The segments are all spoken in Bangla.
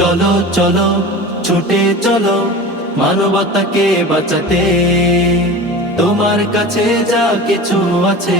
চলো চলো ছুটে চলো মানবতাকে বাঁচাতে, তোমার কাছে যা কিছু আছে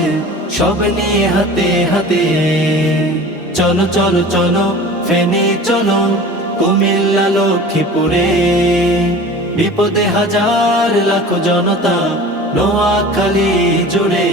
সব নিয়ে হাতে হাতে। চলো চলো চলো ফেনী চলো কুমিল্লা লক্ষ্মীপুরে, বিপদে হাজার লাখো জনতা নোয়াখালী জুড়ে।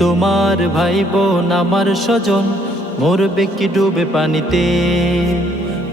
তোমার ভাই বোন আমার স্বজন মরবে কি ডুবে পানিতে,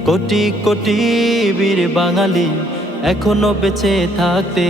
কোটি কোটি বীর বাঙালি এখনো বেঁচে থাকতে।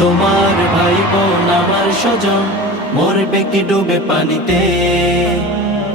তোমার ভাই বোন আমার স্বজন মরবে কি ডুবে পানিতে,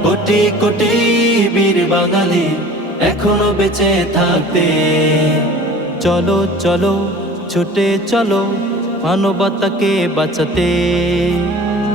কোটি কোটি বীর বাঙালি এখনো বেঁচে থাকতে। চলো চলো ছুটে চলো মানবতাকে বাঁচাতে,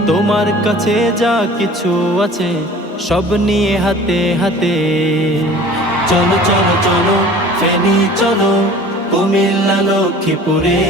তোমার কাছে যা কিছু আছে সব নিয়ে হাতে হাতে। চলো চলো চলো ফেনী চলো কুমিল্লা লক্ষ্মীপুরে,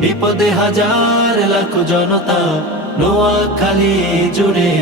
বিপদে হাজার লাখো জনতা নোয়াখালী জুড়ে।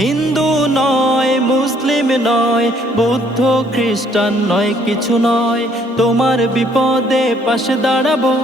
হিন্দু নয় মুসলিম নয় বৌদ্ধ খ্রিস্টান নয় কিছু নয়, তোমার বিপদে পাশে দাঁড়াবো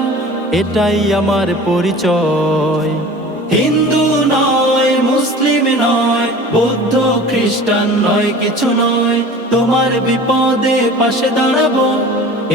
এটাই আমার পরিচয়। হিন্দু নয় মুসলিম নয় বৌদ্ধ খ্রিস্টান নয় কিছু নয়, তোমার বিপদে পাশে দাঁড়াবো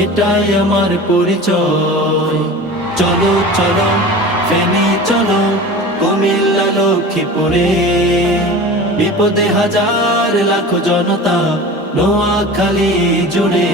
এটাই আমার পরিচয়। চলো চলো ফেনী চলো কুমিল্লা লক্ষ্মীপুরে, বিপদে হাজার লাখো জনতা নোয়াখালী জুড়ে।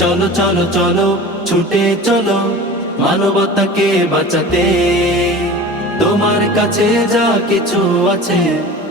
চলো চলো চলো ছুটে চলো মানবতাকে বাঁচাতে, তোমার কাছে যা কিছু আছে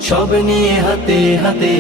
সব নিয়ে হাতে হাতে।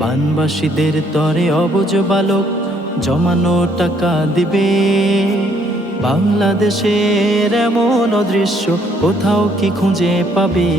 বানবাসীদের তরে অবুঝ বালক জমানো টাকা দিবে, বাংলাদেশের এমন অদৃশ্য কোথাও কি খুঁজে পাবে।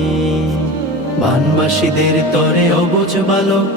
বানবাসীদের তরে অবুঝ বালক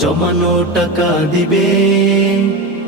জমানো টাকা দিবে,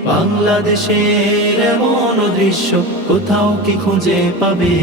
বাংলাদেশের এমন অদৃশ্য কোথাও কি খুঁজে পাবে।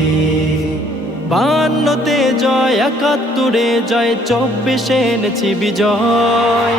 52তে জয় 71-এ জয় 24-এ এনেছি বিজয়,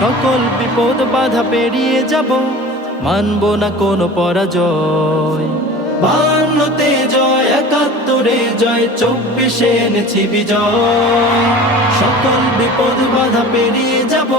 সকল বিপদ বাধা পেরিয়ে যাব মানব না কোনো পরাজয়। 52তে জয় 71-এ জয় 24-এ এনেছি বিজয়, সকল বিপদ বাধা পেরিয়ে যাব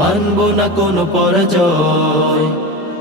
মানব না কোনো পরাজয়।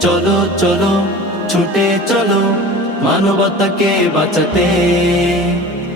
চলো চলো ছুটে চলো মানবতাকে বাঁচাতে,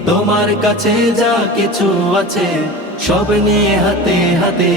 তোমার কাছে যা কিছু আছে সব নিয়ে হাতে হাতে।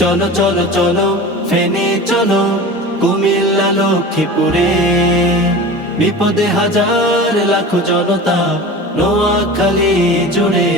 চলো চলো চলো ফেনী চলো কুমিল্লা লক্ষ্মীপুরে, বিপদে হাজার লাখো জনতা নোয়াখালী জুড়ে।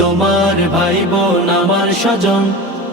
তোমার ভাই বোন আমার স্বজন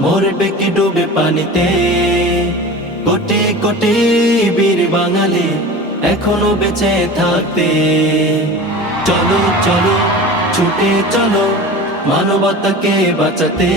মরবে কি ডুবে পানিতে, কোটি কোটি বীর বাঙালি এখনো বেঁচে থাকতে। চলো চলো ছুটে চলো মানবতাকে বাঁচাতে,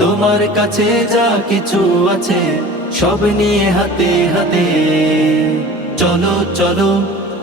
তোমার কাছে যা কিছু আছে সব নিয়ে হাতে হাতে। চলো চলো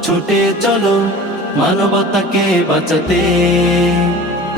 ছুটে চলো মানবতাকে বাঁচাতে,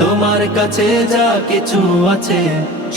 তোমার কাছে যা কিছু আছে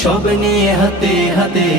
সব নিয়ে হাতে হাতে।